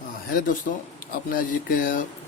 Hello दोस्तों, अपने आज एक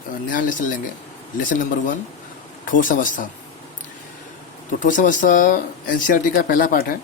नया लेसन लेंगे। लेसन नंबर 1, ठोस अवस्था। तो ठोस अवस्था एनसीईआरटी का पहला पार्ट है,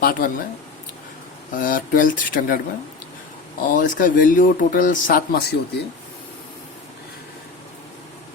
पार्ट 1 में, 12th स्टैंडर्ड में। और इसका वैल्यू टोटल 7 मार्क्स की होती है।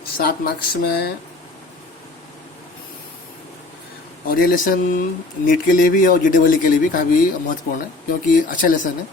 7 मार्क्स में, और ये लेसन नीट के लिए भी और जेडबलई के लिए भी काफ़ी महत्वपूर्ण है, क्योंकि अच्छा लेसन है,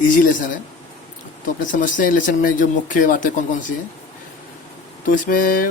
इजी लेसन है। तो अपने समझते हैं लेसन में जो मुख्य बातें कौन कौन सी हैं। तो इसमें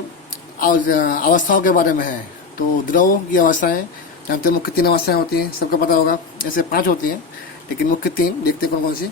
अवस्थाओं के बारे में है। तो द्रव की अवस्थाएं जानते हैं, मुख्य 3 अवस्थाएं होती हैं, सबको पता होगा। ऐसे 5 होती हैं, लेकिन मुख्य 3 देखते हैं कौन कौन सी।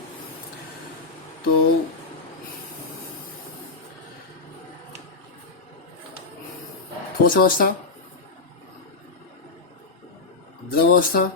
तो ठोस अवस्था, द्रव अवस्था,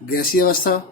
गैसीय अवस्था,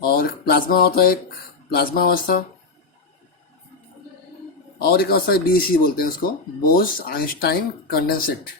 और एक प्लाज्मा होता है, एक प्लाज्मा अवस्था, और एक अवस्था बीसी बोलते हैं उसको, बोस आइंस्टाइन कंडेंसेट।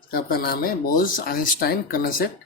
इसका अपना नाम है, बोस आइंस्टाइन कंडेंसेट।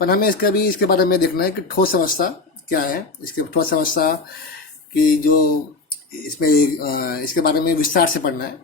पर हमें इसके बारे में देखना है कि ठोस अवस्था क्या है। इसके ठोस अवस्था की जो इसके बारे में विस्तार से पढ़ना है।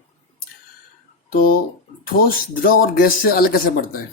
तो ठोस द्रव और गैस से अलग कैसे पड़ता है,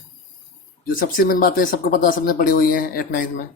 जो सबसे मेन बात है, सबको पता, सबने पढ़ी हुई है 8th-9th में।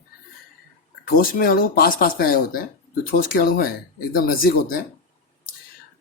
ठोस में अणु पास पास में आए होते हैं। जो ठोस के अणु हैं एकदम नज़दीक होते हैं।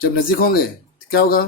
जब नज़दीक होंगे तो क्या होगा,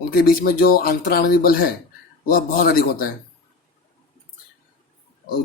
उनके बीच में जो अंतराणवीय बल है वह बहुत अधिक होता है। और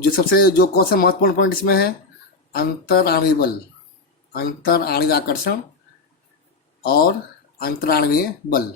जो कौन सा महत्वपूर्ण पॉइंट इसमें है, अंतराणवीय बल, अंतराणवीय आकर्षण और अंतराणवीय बल।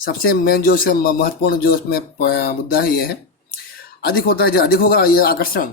सबसे मेन जो इसका महत्वपूर्ण जो इसमें मुद्दा है ये है, अधिक होता है। जो अधिक होगा ये आकर्षण,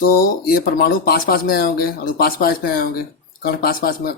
तो ये परमाणु पास पास में आए होंगे, अणु पास पास में आए होंगे, कण पास पास में।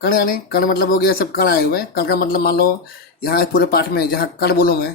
कण यानी कण मतलब हो गया सब कण आए हुए हैं। कण का मतलब मान लो यहाँ पूरे पाठ में जहाँ कण बोलूँ मैं,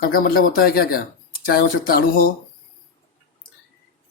कण का मतलब होता है क्या क्या, चाहे हो सकता अणु हो,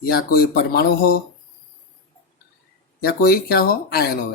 या कोई परमाणु हो, या कोई क्या हो, आयन हो।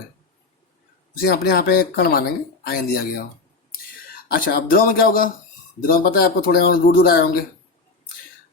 उसे अपने यहाँ पे कण मानेंगे, आयन दिया गया हो। अच्छा, अब द्रव में क्या होगा। द्रव में पता है आपको, थोड़े दूर दूर आए होंगे।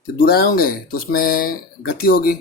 तो दूर आए होंगे तो उसमें गति होगी,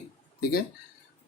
ठीक है।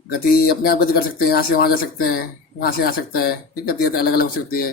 गति अपने आप गति कर सकते हैं, यहाँ से वहाँ जा सकते हैं, यहाँ से आ सकता है, ठीक। गति अलग अलग हो सकती है,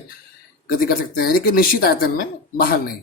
गति कर सकते हैं, लेकिन निश्चित आयतन में, बाहर नहीं।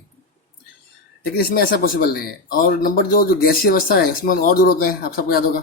लेकिन इसमें ऐसा पॉसिबल नहीं है। और नंबर जो गैसीय अवस्था है उसमें और दूर होते हैं, आप सबको याद होगा।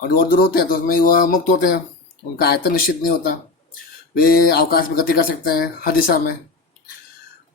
और दूर होते हैं तो उसमें वह मुक्त होते हैं, उनका आयतन निश्चित नहीं होता। वे आकाश में गति कर सकते हैं हर दिशा में।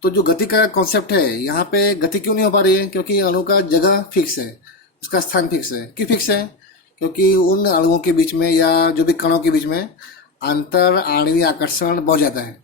तो जो गति का कॉन्सेप्ट है, यहाँ पे गति क्यों नहीं हो पा रही है, क्योंकि अणु का जगह फिक्स है, उसका स्थान फिक्स है। क्यों फिक्स है, क्योंकि उन अणुओं के बीच में या जो भी कणों के बीच में अंतर आणविक आकर्षण बहुत ज़्यादा है।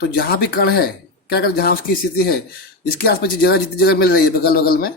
तो जहाँ भी कण है, क्या कर, जहाँ उसकी स्थिति है, इसके आसपास जगह, जितनी जगह मिल रही है बगल बगल में,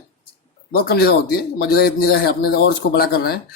बहुत कम जगह होती है, जगह इतनी जगह है अपने, और उसको बड़ा कर रहे हैं,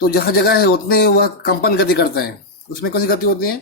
तो जहाँ जगह है उतने वह कंपन गति करता है। उसमें कौन सी गति होती है,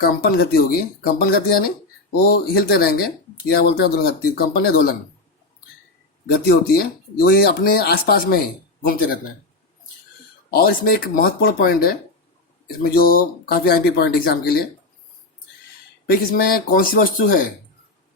कंपन गति होगी। कंपन गति यानी वो हिलते रहेंगे, या बोलते हैं दोलन गति, कंपन या दोलन गति होती है, जो ये अपने आसपास में घूमते रहते हैं। और इसमें एक महत्वपूर्ण पॉइंट है, इसमें जो काफ़ी आईएमपी पॉइंट एग्जाम के लिए, भाई इसमें कौन सी वस्तु है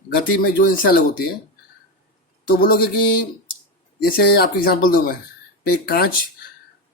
गति में जो इनसे अलग होती है। तो बोलोगे कि जैसे आपकी एग्जाम्पल दूँ मैं, भाई कांच,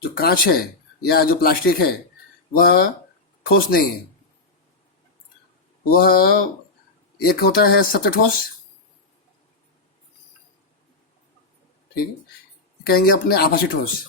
जो कांच है या जो प्लास्टिक है वह ठोस नहीं है। वह एक होता है सत्य ठोस, ठीक है, कहेंगे अपने आभासी ठोस,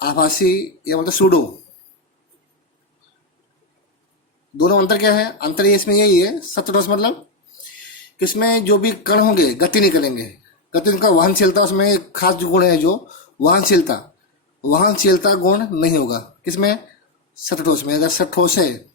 आभासी या मतलब सूडो। दोनों अंतर क्या है, अंतर ये इसमें यही है, सत्य ठोस मतलब कि इसमें जो भी कण होंगे गति नहीं करेंगे। गति उनका वहनशीलता, उसमें एक खास जो गुण है, जो वहनशीलता गुण नहीं होगा किसमें, सत्य ठोस में। अगर सत्य ठोस है,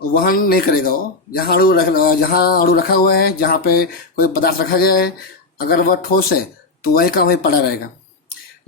वहन नहीं करेगा वो। जहाँ अणु रखा हुआ है, जहाँ पे कोई पदार्थ रखा गया है, अगर वह ठोस है तो वही का वही पड़ा रहेगा।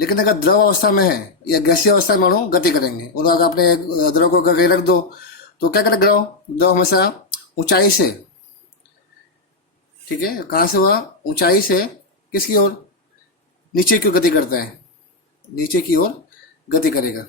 लेकिन अगर द्रव अवस्था में है या गैसीय अवस्था में अणु गति करेंगे। और अगर अपने द्रव को अगर रख दो तो क्या करेगा, द्रव हमेशा ऊंचाई से, ठीक है, कहाँ से, वह ऊंचाई से किसकी ओर, नीचे की ओर गति करता है, नीचे की ओर गति करेगा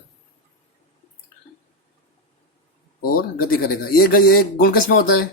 और गति करेगा। ये गुण किस में होता है,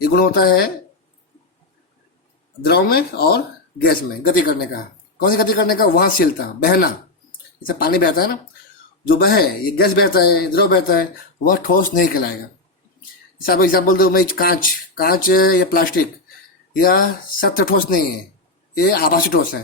ये गुण होता है द्रव में और गैस में गति करने का। कौन सी गति करने का? वहनशीलता, बहना। जैसे पानी बहता है ना, जो बहे, ये गैस बहता है, द्रव बहता है, वह ठोस नहीं कहलाएगा। जैसे आप एग्जाम्पल दो, मैं कांच, कांच या प्लास्टिक, यह सत्य ठोस नहीं है, ये आभासी ठोस है।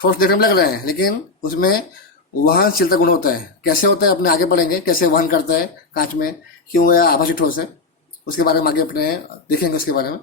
ठोस देखने में लग रहा है लेकिन उसमें वहनशीलता गुण होता है। कैसे होता है अपने आगे पढ़ेंगे, कैसे वहन करता है कांच में, क्यों यह आभासी ठोस है, उसके बारे में आगे अपने देखेंगे उसके बारे में।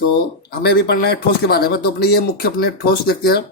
तो हमें भी पढ़ना है ठोस के बारे में। तो अपने ये मुख्य अपने ठोस देखते हैं।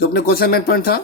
जो अपने क्वेश्चन मेन पॉइंट था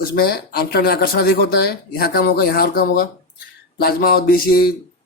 उसमें अंतरण आकर्षण अधिक होता है, यहाँ कम होगा, यहाँ और कम होगा। प्लाज्मा और बीसी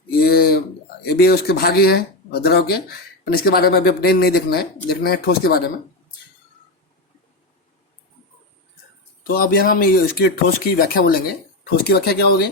ये भी उसके भाग ही है द्रव के, पर इसके बारे में अभी अपने नहीं देखना है, देखना है ठोस के बारे में। तो अब यहाँ हम इसकी ठोस की व्याख्या बोलेंगे। ठोस की व्याख्या क्या होगी?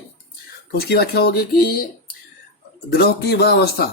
ठोस की व्याख्या होगी कि द्रव की वह अवस्था,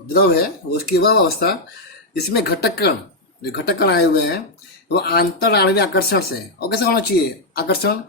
द्रव है उसकी वह अवस्था जिसमें घटक कण, जो घटक कण आए हुए हैं वो आंतर आणविक आकर्षण से, और कैसा होना चाहिए आकर्षण?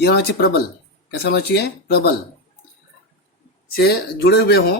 ये होना चाहिए प्रबल। कैसा होना चाहिए? प्रबल से जुड़े हुए हों,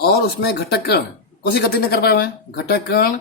और उसमें घटक कण कौन सी गति न कर पाए? घटक कण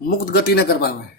मुक्त गति न कर पाए,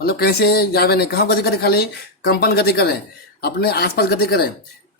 मतलब कैसे जावे नहीं, कहाँ गति करे, खाली कंपन गति करे, अपने आसपास गति करे,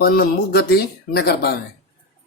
पर मुक्त गति न कर पाए।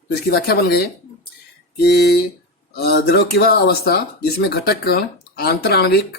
तो इसकी व्याख्या बन गई कि द्रव की वह अवस्था जिसमें घटक कण आंतर आणविक,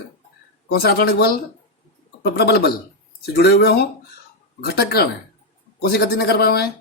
कौन सा आणविक बल? प्रबल बल से जुड़े हुए हों, घटक कण कौन सी गति न कर पाए?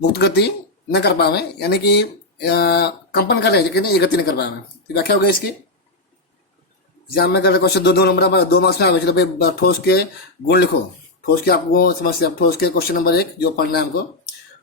मुक्त गति न कर पाए, यानी कि कंपन करे लेकिन ये गति न कर पाए। तो व्याख्या हो गई इसकी। एग्जाम में अगर क्वेश्चन दो नंबर 2 मार्क्स में आवे, चलो भाई ठोस के गुण लिखो। ठोस के आपको समस्या, ठोस के क्वेश्चन नंबर 1 जो पढ़ना है हमको,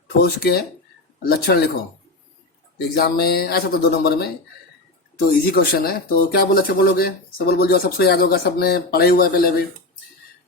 ठोस के लक्षण लिखो। एग्जाम में ऐसा तो 2 नंबर में, तो इजी क्वेश्चन है। तो क्या बोले, अच्छा बोलोगे, सबल बोल जो सबसे याद होगा, सबने पढ़ा ही हुआ है पहले भी।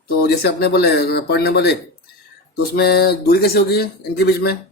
तो जैसे अपने बोले पॉइंट नंबर 1, तो उसमें दूरी कैसी होगी इनके बीच में?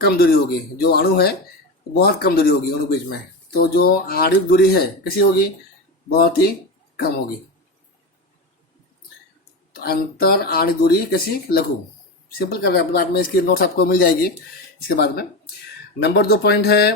कम दूरी होगी। जो अणु है बहुत कम दूरी होगी उनके बीच में। तो जो आणविक दूरी है कैसी होगी? बहुत ही कम होगी। तो अंतर आणविक दूरी कैसी? लघु। सिंपल कर रहे हैं, बाद में इसकी नोट्स आपको मिल जाएगी इसके बाद में। नंबर 2 पॉइंट है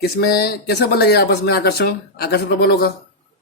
किसमें कैसा बल लगेगा आपस में? आकर्षण, आकर्षण प्रबल होगा,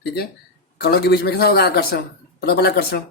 ठीक है। कणों के बीच में कैसा होगा? आकर्षण, प्रबल आकर्षण,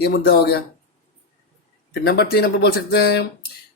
ये मुद्दा हो गया। फिर नंबर 3 नंबर बोल सकते हैं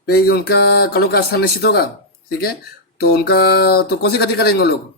भाई उनका कणों का स्थान निश्चित होगा, ठीक है। तो उनका तो कौन सी गति करेंगे लोग?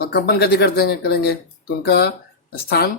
और कंपन गति करेंगे, तो उनका स्थान,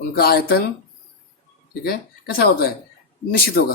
उनका आयतन, ठीक है, कैसा होता है? निश्चित होगा,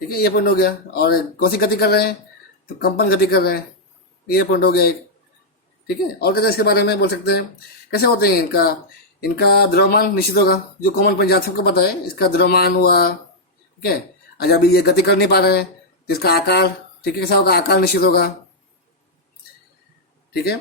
ठीक है। ये पॉइंट हो गया। और कौन सी गति कर रहे हैं? तो कंपन गति कर रहे हैं, ये पॉइंट हो गया एक, ठीक है। और कैसे इसके बारे में बोल सकते हैं, कैसे होते हैं इनका द्रव्यमान निश्चित होगा, जो कॉमन पॉइंट जात सबको पता है, इसका द्रव्यमान हुआ, ठीक है। आज अभी ये गति कर नहीं पा रहे हैं तो इसका आकार, ठीक है, कैसा होगा? आकार निश्चित होगा, ठीक है।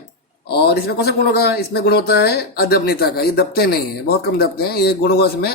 और इसमें कौन सा गुण होगा? इसमें गुण होता है अदबनीयता का। ये दबते नहीं है, बहुत कम दबते हैं, ये गुण होगा इसमें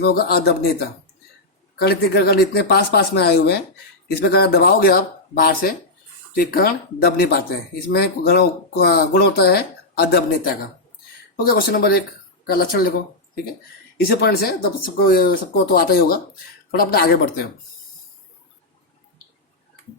होगा अदबनीयता। कण इतने पास पास में आए हुए हैं, इसमें अगर दबाओगे आप बाहर से तो कण दब नहीं पाते हैं। इसमें गुण होता है अदबनीयता का। हो गया क्वेश्चन नंबर 1 का लक्षण लिखो, ठीक है। इसी पॉइंट से तो सबको तो आता ही होगा। थोड़ा अपने आगे बढ़ते हैं,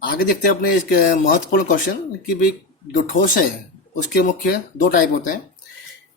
आगे देखते हैं अपने इसके महत्वपूर्ण क्वेश्चन कि भाई जो ठोस है उसके मुख्य 2 टाइप होते हैं,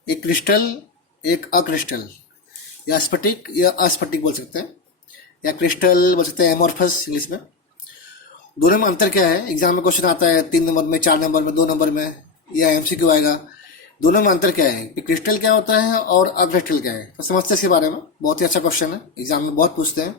एक क्रिस्टल, एक अक्रिस्टल, या स्फटिक या अस्फटिक बोल सकते हैं, या क्रिस्टल बोल सकते हैं, एमोर्फस इंग्लिश में। दोनों में अंतर क्या है? एग्जाम में क्वेश्चन आता है 3 नंबर में, 4 नंबर में, 2 नंबर में, या एमसीक्यू आएगा। दोनों में अंतर क्या है कि क्रिस्टल क्या होता है और अक्रिस्टल क्या है, तो समझते हैं इसके बारे में। बहुत ही अच्छा क्वेश्चन है, एग्जाम में बहुत पूछते हैं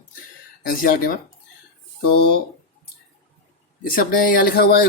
एनसीईआरटी में। तो जैसे अपने यहाँ लिखा हुआ है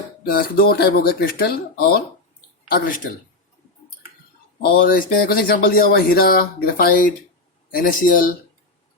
2 टाइप हो गए, क्रिस्टल और अक्रिस्टल। और इसमें कुछ एग्जाम्पल दिया हुआ है, हीरा, ग्रेफाइट, NaCl,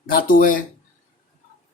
धातुएं।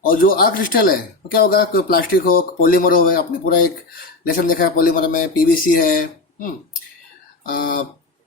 और जो अक्रिस्टल है वो क्या होगा? कोई प्लास्टिक हो, पॉलीमर हो, आपने पूरा एक लेसन देखा है पॉलीमर में, PVC है,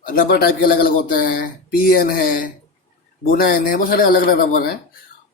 रबर टाइप के अलग अलग होते हैं, PN है, बुनाइन है, बहुत सारे अलग अलग रबर हैं,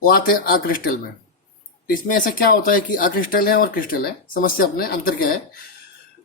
वो आते हैं अक्रिस्टल में। तो इसमें ऐसा क्या होता है कि अक्रिस्टल है और क्रिस्टल है, समझते अपने अंतर क्या है।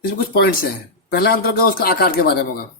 इसमें कुछ पॉइंट्स हैं। पहला अंतर क्या, उसका आकार के बारे में होगा।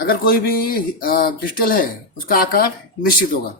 अगर कोई भी क्रिस्टल है उसका आकार निश्चित होगा,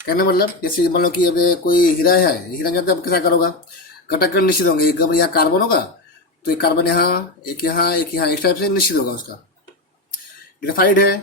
कहने मतलब जैसे मान लो कि अब कोई हीरा है, हीरा कहते हैं, अब कैसा करोगा? घटक कण निश्चित होंगे। यहाँ कार्बन होगा तो एक कार्बन यहाँ, एक यहाँ, एक यहाँ, इस टाइप से निश्चित होगा उसका। ग्रेफाइट है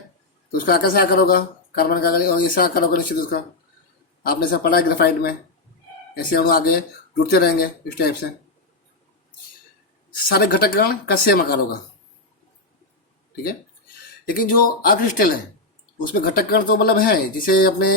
तो उसका कैसा आकार होगा, कार्बन का और ऐसा आकार होगा निश्चित उसका। आपने सब पढ़ा है ग्रेफाइट में, ऐसे अणु आगे जुड़ते रहेंगे इस टाइप से। सारे घटकगण का सेम आकार होगा, ठीक है। लेकिन जो अक्रिस्टल है उसमें घटकगण तो मतलब है, जिसे अपने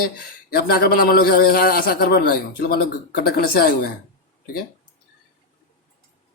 अपने आकार बना, मान लो कि ऐसा आकार बन रही हो, चलो मान लो घटकगण से आए हुए हैं, ठीक है,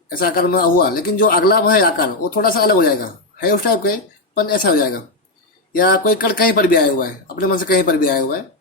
ऐसा आकार में हुआ। लेकिन जो अगला है आकार वो थोड़ा सा अलग हो जाएगा, है उस टाइप के पर ऐसा हो जाएगा। या कोई कण कहीं पर भी आया हुआ है, अपने मन से कहीं पर भी आया हुआ है,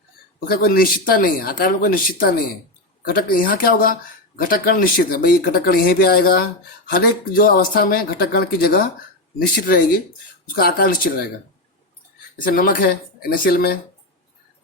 उसका कोई निश्चितता नहीं है, आकार में कोई निश्चितता नहीं है। घटक यहाँ क्या होगा, घटकगण निश्चित है भाई, घटकगण यहीं पे आएगा। हर एक जो अवस्था में घटकगण की जगह निश्चित रहेगी, उसका आकार निश्चित रहेगा। जैसे नमक है NaCl में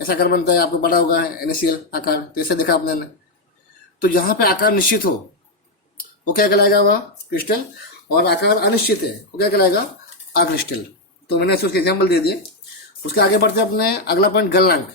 ऐसा आकार बनता है, आपको पता होगा NaCl आकार, तो ऐसे देखा आपने। तो जहाँ पे आकार निश्चित हो वो क्या कहलाएगा, वह क्रिस्टल, और आकार अनिश्चित है वो क्या कहलाएगा, अक्रिस्टल। तो मैंने उसके एग्जाम्पल दे दिए। उसके आगे बढ़ते अपने अगला पॉइंट गलनांक।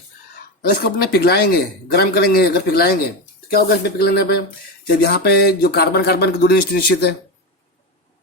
अगर इसको अपने पिघलाएंगे, गर्म करेंगे, अगर पिघलाएंगे तो क्या होगा इसमें पिघलने पे, जब यहाँ पे जो कार्बन कार्बन की दूरी निश्चित है,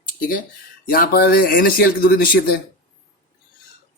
ठीक है, यहाँ पर NaCl की दूरी निश्चित है,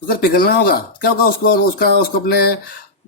उसका पिघलना होगा, क्या होगा उसको अपने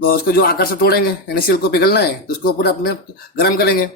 उसको जो आकार से तोड़ेंगे, NaCl को पिघलना है तो उसको पूरा अपने गर्म करेंगे।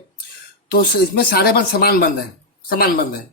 तो इसमें सारे बंध समान बंध है।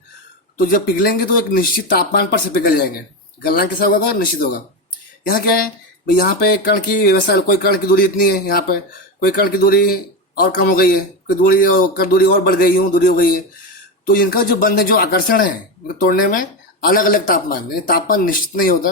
तो जब पिघलेंगे तो एक निश्चित तापमान पर से पिघल जाएंगे। गलनांक कैसा होगा, निश्चित होगा। यहाँ क्या है भाई, यहाँ पे कण की व्यवस्था, कोई कण की दूरी इतनी है, यहाँ पे कोई कण की दूरी और कम हो गई है, कोई दूरी और बढ़ गई, दूरी हो गई है। तो इनका जो बंध है, जो आकर्षण है तोड़ने में, अलग अलग तापमान निश्चित नहीं होता।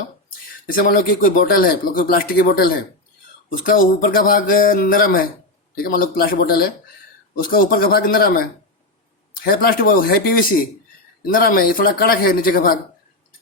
जैसे मान लो कि कोई बोतल है, कोई प्लास्टिक की बोतल है, उसका ऊपर का भाग नरम है, ठीक है, मान लो प्लास्टिक बोतल है, उसका ऊपर का भाग नरम है प्लास्टिक, है PVC, नरम है, ये थोड़ा कड़क है नीचे का भाग।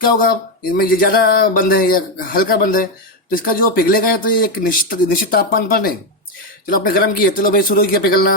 क्या होगा, इनमें ये ज़्यादा बंद है या हल्का बंद है, तो इसका जो पिघलेगा है तो ये एक निश्चित तापमान पर नहीं। चलो आपने गर्म किया, चलो भाई शुरू किया पिघलना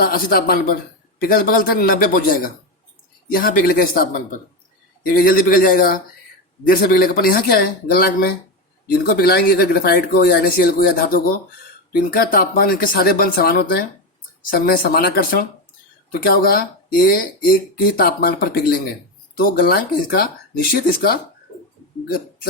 80 तापमान पर, पिघलते 90 पहुँच जाएगा, यहाँ पिघलेगा इस तापमान पर, ये जल्दी पिघल जाएगा, देर से पिघलेगा। पर यहाँ क्या है गलनांक में, जिनको पिघलाएंगे अगर ग्रेफाइट को या NaCl को या धातु को, तो इनका तापमान, इनके सारे बंध समान होते हैं, सब में समान आकर्षण। तो क्या होगा, ये एक ही तापमान पर पिघलेंगे। तो गलनांक इसका निश्चित, इसका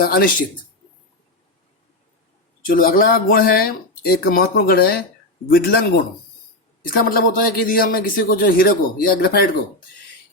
अनिश्चित। चलो अगला गुण है, एक महत्वपूर्ण गुण है विदलन गुण। इसका मतलब होता है कि यदि हमें किसी को, जो हीरे को या ग्रेफाइट को,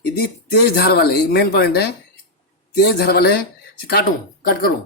यदि तेज धार वाले, मेन पॉइंट है, तेज धार वाले से कट करूं,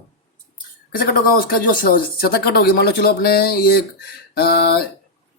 कैसे कट होगा, उसका जो सतह कट होगी, मान लो चलो अपने ये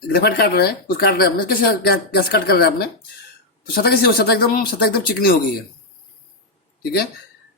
ग्रेफाइट काट रहे हैं, कुछ काट रहे हैं अपने, कैसे कट कर रहे हैं आपने, तो सतह कैसी हो, सतह एकदम चिकनी हो गई है, ठीक है,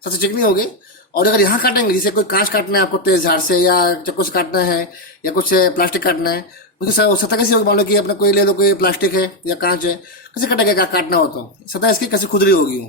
सतह चिकनी होगी। और अगर यहाँ काटेंगे, जैसे कोई कांच काटना है आपको तेज धार से, या चाकू से काटना है, या कुछ प्लास्टिक काटना है, उसकी सतह कैसी होगी, मान लो कि अपने कोई ले लो, कोई प्लास्टिक है या कांच है, कैसे कटेगा, काटना हो तो सतह इसकी कैसे खुदरी होगी,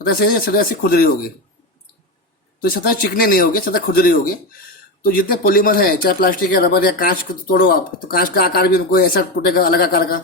सतह ऐसी खुदरी होगी, तो सतह चिकनी नहीं होगी, सतह खुदरी होगी। तो जितने पॉलीमर है, चाहे प्लास्टिक या रबर या कांच को तोड़ो आप, तो कांच का आकार भी कोई ऐसा टूटेगा अलग आकार का,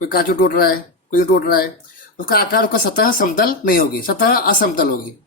कोई कांच टूट रहा है, कोई टूट रहा है, उसका आकार, उसका सतह समतल नहीं होगी, सतह असमतल होगी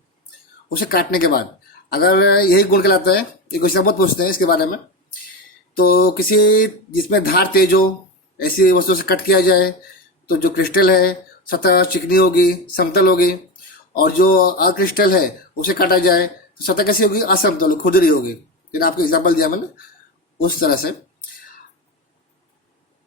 उसे काटने के बाद। अगर यही गुण कहलाता है, ये क्वेश्चन बहुत पूछते हैं इसके बारे में, तो किसी जिसमें धार तेज हो, ऐसी वस्तु से कट किया जाए तो जो क्रिस्टल है सतह चिकनी होगी, समतल होगी, और जो अक्रिस्टल है उसे काटा जाए तो सतह कैसी होगी, असमतल, खुरदरी होगी। फिर आपको एग्जाम्पल दिया मैंने उस तरह से।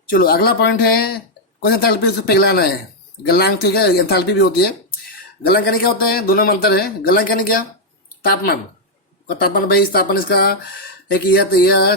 चलो अगला पॉइंट है, कौन सा एंथैल्पी उसको पिघलाना है। गलनांक, ठीक है, एंथैल्पी भी होती है। गलनांक यानी क्या होता है, दोनों में अंतर है। गलनांक यानी क्या, तापमान, और तापमान भाई इस तापमान इसका है कि यह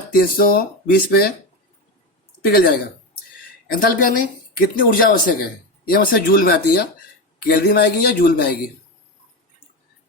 320 पे पिघल जाएगा। एंथैल्पी यानी कितनी ऊर्जा आवश्यक है, यह आवश्यक जूल में आती है, कैलोरी में आएगी या जूल में आएगी,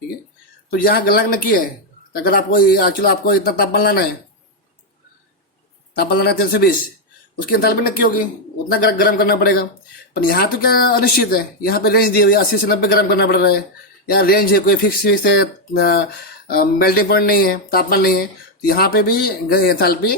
ठीक है। तो यहाँ गलनांक ने की है, अगर आपको चलो आपको इतना तापमान लाना है, 320, उसकी एंथैल्पी नक्की होगी, उतना गर्म करना पड़ेगा। पर यहाँ तो क्या अनिश्चित है, यहाँ पे रेंज दी हुई है, 80 से 90 गर्म करना पड़ रहा है, यहाँ रेंज है, कोई फिक्स है, मेल्टिंग पॉइंट नहीं है, तापमान नहीं है। तो यहाँ पे भी एंथैल्पी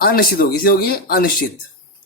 अनिश्चित होगी, इसे होगी अनिश्चित।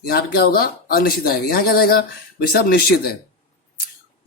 यहाँ पे क्या होगा, अनिश्चित आएगा। यहाँ क्या जाएगा भाई, सब निश्चित है,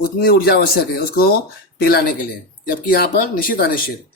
उतनी ऊर्जा आवश्यक है उसको पिघलाने के लिए, जबकि यहाँ पर निश्चित अनिश्चित।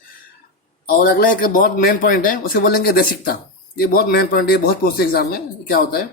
और अगला एक बहुत मेन पॉइंट है, उसे बोलेंगे देशिकता। ये बहुत मेन पॉइंट है, बहुत पूछते एग्जाम में क्या होता है।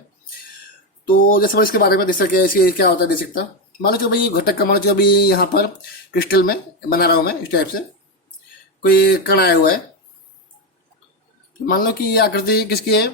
तो जैसे इसके बारे में देख सके, इसके क्या होता है देशिकता। मान लो चलो भाई घटक का मान लो चलो अभी यहाँ पर क्रिस्टल में बना रहा हूँ मैं इस टाइप से, कोई कण आया हुआ है, मान लो कि ये आकृति किसकी है,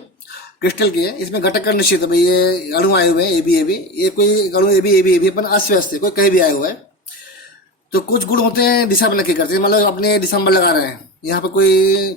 क्रिस्टल की है, इसमें घटक कण निश्चित है भाई, ये अणु आए हुए हैं ए बी, ये कोई अणु ए बी अपन अस्त व्यस्त है, कोई कहीं भी आया हुआ है। तो कुछ गुण होते हैं दिशा में नक्की करते हैं, मतलब अपने दिशा में लगा रहे हैं, यहाँ पर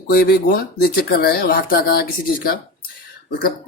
कोई भी गुण चेक कर रहे हैं, वाहकता का, किसी चीज़ का,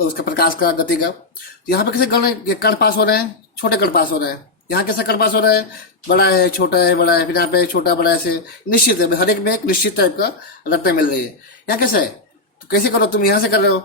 उसका प्रकाश का, गति का। तो यहाँ पे कैसे कण पास हो रहे हैं, छोटे कण पास हो रहे हैं। यहाँ कैसे कण पास हो रहा है, बड़ा है, छोटा है, बड़ा है, फिर यहाँ पे छोटा बड़ा ऐसे निश्चित है, हर एक में एक निश्चित टाइप का लगता मिल रही है। यहाँ कैसे है, तो कैसे करो, तुम यहाँ से कर रहे हो,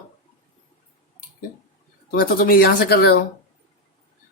तुम यहाँ से कर रहे हो,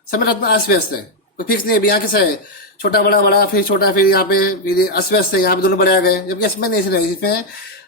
समय रत्न अस्त व्यस्त है, कोई फिक्स नहीं है। यहाँ कैसे है, छोटा बड़ा बड़ा, फिर छोटा, फिर यहाँ पे फिर अस्त व्यस्त है, यहाँ पे दोनों बड़े आ गए, जबकि इसमें नहीं, इसमें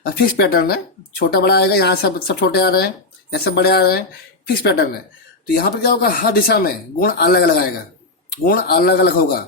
फिक्स पैटर्न है, छोटा बड़ा आएगा, यहाँ सब छोटे आ रहे हैं, यहाँ सब बड़े आ रहे हैं, फिक्स पैटर्न है। तो यहाँ पर क्या होगा, हर दिशा में गुण अलग अलग आएगा, गुण अलग अलग होगा,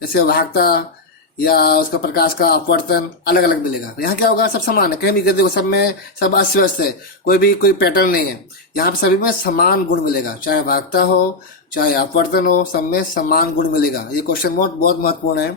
जैसे वाहकता या उसका प्रकाश का अपवर्तन अलग अलग मिलेगा। यहाँ क्या होगा, सब समान है, कहीं भी देखो सब में सब अस्त व्यस्त है, कोई पैटर्न नहीं है। यहाँ पे सभी में समान गुण मिलेगा, चाहे वाहकता हो चाहे अपवर्तन हो, सब में समान गुण मिलेगा। ये क्वेश्चन बहुत महत्वपूर्ण है।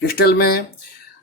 क्रिस्टल में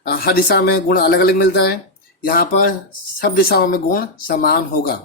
हर दिशा में गुण अलग अलग मिलता है, यहाँ पर सब दिशाओं में गुण समान होगा।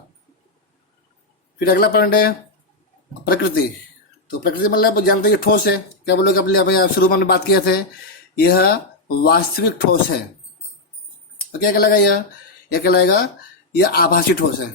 फिर अगला पॉइंट है प्रकृति। तो प्रकृति मतलब जानते हैं ठोस है, क्या बोलोगे, अपने शुरू में बात किए थे, यह वास्तविक ठोस है। तो क्या कहलाएगा, यह कहलाएगा यह आभासी ठोस है।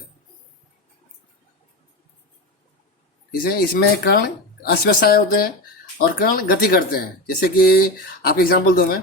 इसे इसमें कण अस्वस्थाय होते हैं और कण गति करते हैं। जैसे कि आपको एग्जांपल दूं मैं,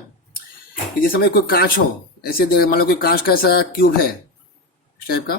कि जैसे में कोई कांच हो, ऐसे मान लो कोई कांच का ऐसा क्यूब है इस टाइप का,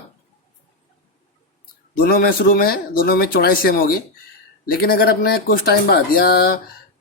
दोनों में शुरू में दोनों में चौड़ाई सेम होगी, लेकिन अगर अपने कुछ टाइम बाद या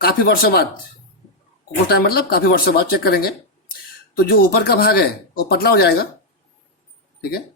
काफ़ी वर्षों बाद, कुछ टाइम मतलब काफ़ी वर्षों बाद चेक करेंगे, तो जो ऊपर का भाग है वो पतला हो जाएगा, ठीक है,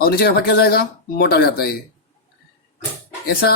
और नीचे का भाग क्या हो जाएगा, मोटा हो जाता है। ये ऐसा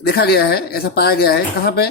देखा गया है, ऐसा पाया गया है, कहाँ पे,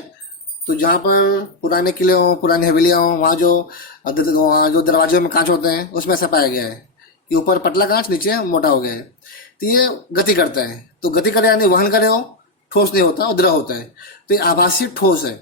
तो जहाँ पर पुराने किले हों, पुरानी हवेलियाँ हों, वहाँ जो दरवाजों में कांच होते हैं, उसमें ऐसा पाया गया है कि ऊपर पतला कांच, नीचे मोटा हो गया है। तो ये गति करता है, तो गति करे यानी वहन करे, हो ठोस नहीं होता, द्रव होता है। तो ये आभासी ठोस है,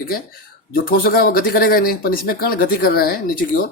ठीक है। जो ठोस होगा वो गति करेगा ही नहीं, पर इसमें कण गति कर रहे हैं नीचे की ओर,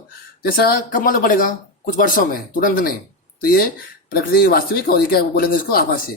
तो ऐसा कब मालूम पड़ेगा, कुछ वर्षों में, तुरंत नहीं। तो ये प्रकृति वास्तविक, और ये क्या बोलेंगे इसको, आभासी।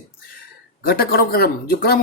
घटक कणों का क्रम, जो क्रम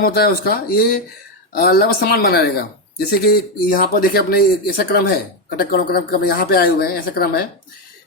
होता है उसका, ये लगभग समान बना रहेगा। जैसे कि यहाँ पर देखिए अपने ऐसा क्रम है, घटक कणों का क्रम यहाँ पे आए हुए हैं, ऐसा क्रम है,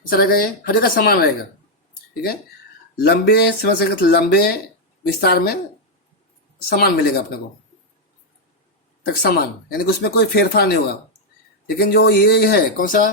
ऐसा रहेगा, ये हर जगह समान रहेगा, ठीक है। लंबे समय से लंबे विस्तार में समान मिलेगा अपने को, तक समान, यानी कि उसमें कोई फेरफार नहीं होगा। लेकिन जो ये है कौन सा,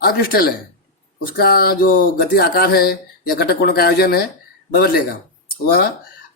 अक्रिस्टल है, उसका जो गति आकार है या घटक कोणों का आयोजन है बदलेगा, वह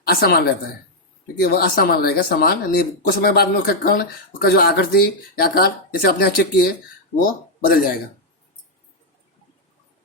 असमान रहता है, ठीक है, वह असमान रहेगा, समान नहीं। कुछ समय बाद में उसका कण, उसका जो आकृति या आकार जैसे आपने चेक किए, वो बदल जाएगा।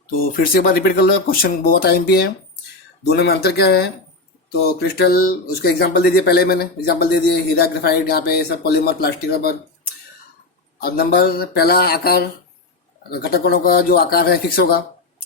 तो फिर से एक बार रिपीट कर लो, क्वेश्चन बहुत आईएमपी है। दोनों में अंतर क्या है, तो क्रिस्टल, उसका एग्जांपल दे दिए, पहले मैंने एग्जांपल दे दिए, हीरा, ग्रेफाइट, यहाँ पे सब पॉलीमर, प्लास्टिक, रबर। अब नंबर पहला, आकार, घटक कणों का जो आकार है फिक्स होगा,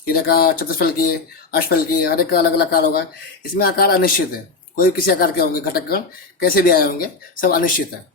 हीरे का चतुष्फल की, अष्टफल की, हर एक का अलग अलग आकार होगा। इसमें आकार अनिश्चित है, कोई किसी आकार के होंगे, घटक कण कैसे भी आए होंगे, सब अनिश्चित है।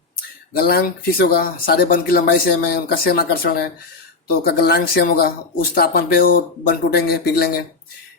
गलनांक फिक्स होगा, सारे बंद की लंबाई सेम है, उनका सेम आकर्षण है, तो उसका गलनांक सेम होगा, उस तापमान पे वो बंद टूटेंगे, पिघलेंगे।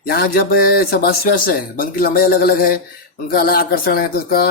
यहाँ जब सब अस्त व्यस्त है, बंद की लंबाई अलग अलग है, उनका अलग आकर्षण है, तो उसका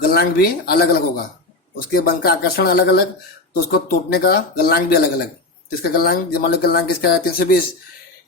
गलनांक भी अलग अलग होगा, उसके बंद का आकर्षण अलग अलग, तो उसको टूटने का गलनांक भी अलग अलग। तो इसका गलनांक, मान लो गलनांक इसका है 320,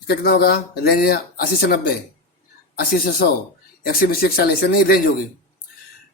इसका कितना होगा, रेंज 80 से 90, 80 से 100, 120 से 140, नहीं रेंज होगी।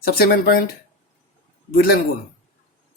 सबसे मेन पॉइंट विलयन गुण,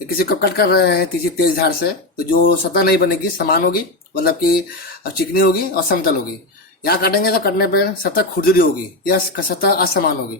किसी को कट कर रहे हैं किसी तेज धार से, तो जो सतह नहीं बनेगी, समान होगी, मतलब कि चिकनी होगी और समतल होगी। यहाँ काटेंगे तो कटने पर सतह खुरदरी होगी या सतह असमान होगी।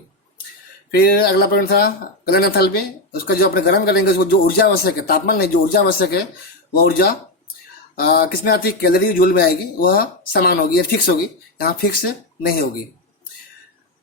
फिर अगला पॉइंट था गलन एंथैल्पी, उसका जो अपने गर्म करेंगे, उसको जो ऊर्जा आवश्यक है, तापमान नहीं, जो ऊर्जा आवश्यक है, वह ऊर्जा किसमें आती है, कैलोरी जूल में आएगी, वह समान होगी या फिक्स होगी, यहाँ फिक्स नहीं होगी।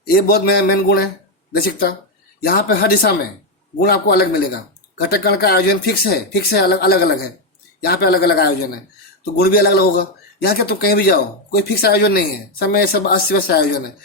ये बहुत मेन गुण है, बेसिकता। यहाँ पे हर दिशा में गुण आपको अलग मिलेगा। घटक कण का आयोजन फिक्स है, अलग अलग है, यहाँ पे अलग अलग आयोजन है, तो गुण भी अलग अलग होगा। यहाँ के तुम कहीं भी जाओ, कोई फिक्स आयोजन नहीं है, सब में सब अस्त व्यस्त आयोजन है,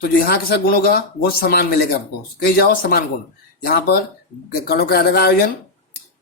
तो जो यहाँ के साथ गुण होगा वो समान मिलेगा आपको, कहीं जाओ समान गुण। यहाँ पर कणों का अलग आयोजन,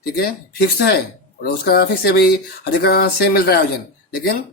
ठीक है, फिक्स है और उसका फिक्स है भाई, हर जगह सेम मिल रहा है आयोजन, लेकिन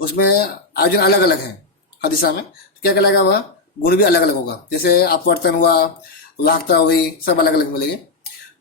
उसमें आयोजन अलग अलग है हर दिशा में, तो क्या कहलाएगा वह, गुण भी अलग अलग होगा। जैसे अपवर्तन हुआ, वाहकता हुई, सब अलग अलग मिलेगी।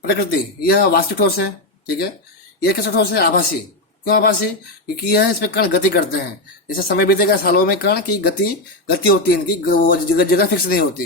प्रकृति, यह वास्तविक ठोस है, ठीक है। यह कैसा ठोस है, आभासी। क्यों आभासी, क्योंकि यह इसमें कण गति करते हैं, जैसे समय बीतेगा सालों में कण की गति होती है, इनकी वो जगह जगह फिक्स नहीं होती,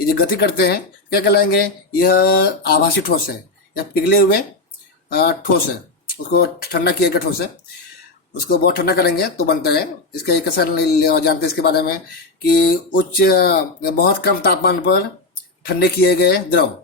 ये जो गति करते हैं क्या कहलाएंगे, यह आभासी ठोस है या पिघले हुए ठोस है। उसको ठंडा किया गया ठोस है, उसको बहुत ठंडा करेंगे तो बनता है। इसका एक असर जानते हैं इसके बारे में कि उच्च बहुत कम तापमान पर ठंडे किए गए द्रव,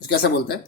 इसको ऐसा बोलते हैं।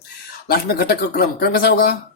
लास्ट में घटक का क्रम कैसा होगा,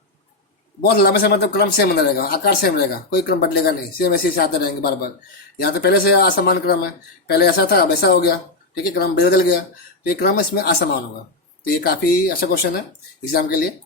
बहुत लंबे समय तक क्रम सेम बना रहेगा, आकार सेम रहेगा, कोई क्रम बदलेगा नहीं, सेम ऐसे आते रहेंगे बार बार। यहाँ तो पहले से असमान क्रम है, पहले ऐसा था वैसा हो गया, ठीक है, क्रम बदल गया, तो ये क्रम इसमें असमान होगा। तो ये काफ़ी अच्छा क्वेश्चन है एग्जाम के लिए।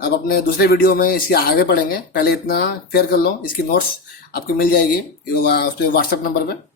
अब अपने दूसरे वीडियो में इसके आगे पढ़ेंगे, पहले इतना फेयर कर लो। इसकी नोट्स आपको मिल जाएगी उस पर व्हाट्सएप नंबर पर।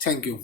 Thank you.